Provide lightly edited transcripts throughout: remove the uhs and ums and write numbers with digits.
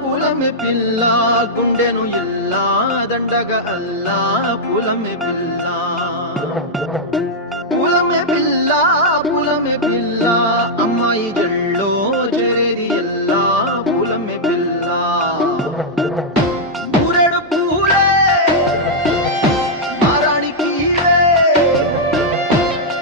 పూలమే పిల్ల గుండెను ఇల్లా దండగా అల్లా పూలమే పిల్ల పూలమే పిల్ల అమ్మాయి జల్లో చేరేది ఎల్లా పూలమే పిల్ల ఊరేడు పూలే మారాణికి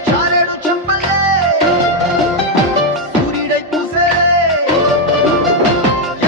చారేడు చెప్పలే సూర్యుడై పూసే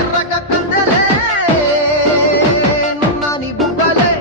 ఎర్రగా కందలే నున్నాని బుగ్గలే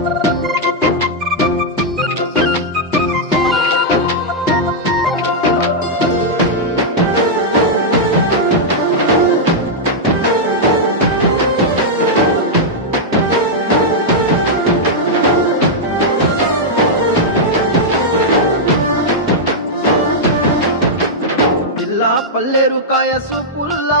పల్లేరు కాయ సొప్పుల్లా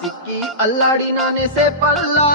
సిక్కి అల్లాడినానే సే పల్లా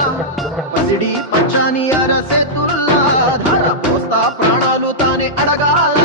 పసిడి పచ్చాని అరసే తుల్లా ధార పోస్తా ప్రాణాలు తానే అడగాల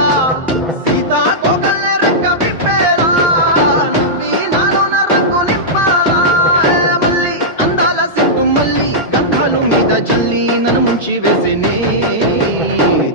సీతా కోకల్లే రెక్క విప్పేలా నవ్వి నాలోన రంగు నింపాలా మల్లి అందాల సిగ్గు మల్లి గంధాలు మీద జల్లి నన్ను ముంచి వేసేనే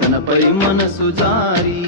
తనపై మనసు జారి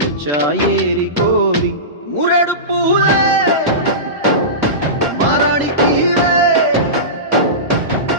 వచ్చాయేరి కోరి మురేడు పూలే మారాణికి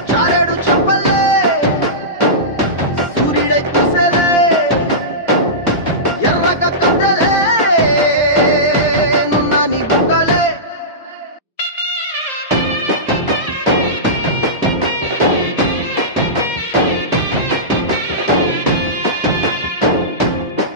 చారేడు చెప్పలే సూర్యుడై పూసలే ఎర్రగా కందలే నున్నాని బుగ్గలే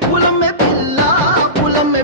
పూలమే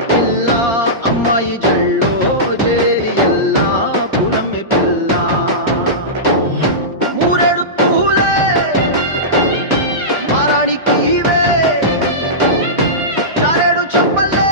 పిల్ల అమ్మాయి జల్లో చేరి ఎల్లా పూలమే పిల్ల మూరెడు పూలే మారాడికి చారేడు చెప్పలే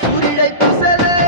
సూర్యుడై పూసలే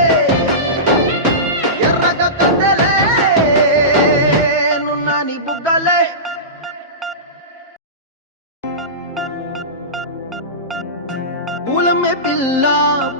ఎర్రగా కందలే నున్నాని బుగ్గలే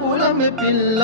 పూలమే పిల్ల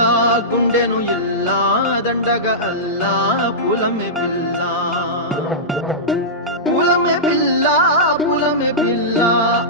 గుండెను ఇల్లా దండగా అల్లా పూలమే పిల్ల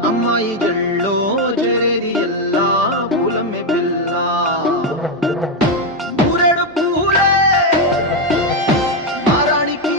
అమ్మాయి జల్లో చేరేది ఎల్లా పూలమే పిల్ల ఊరేడు పూలే మారాణికి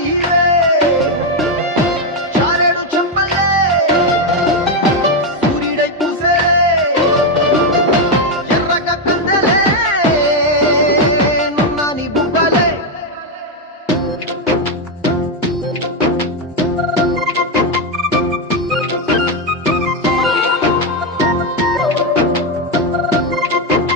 చారేడు చెప్పలే సూర్యుడై పూసే ఎర్రగా కందలే నున్నాని బుగ్గలే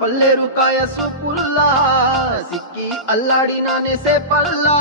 పల్లేరు కాయ సొప్పుల్లా సిక్కి అల్లాడినానే సే పల్లా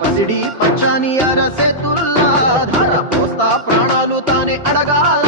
పసిడి పచ్చాని అరసే తుల్లా ధార పోస్తా ప్రాణాలు తానే అడగాల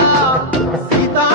సీతా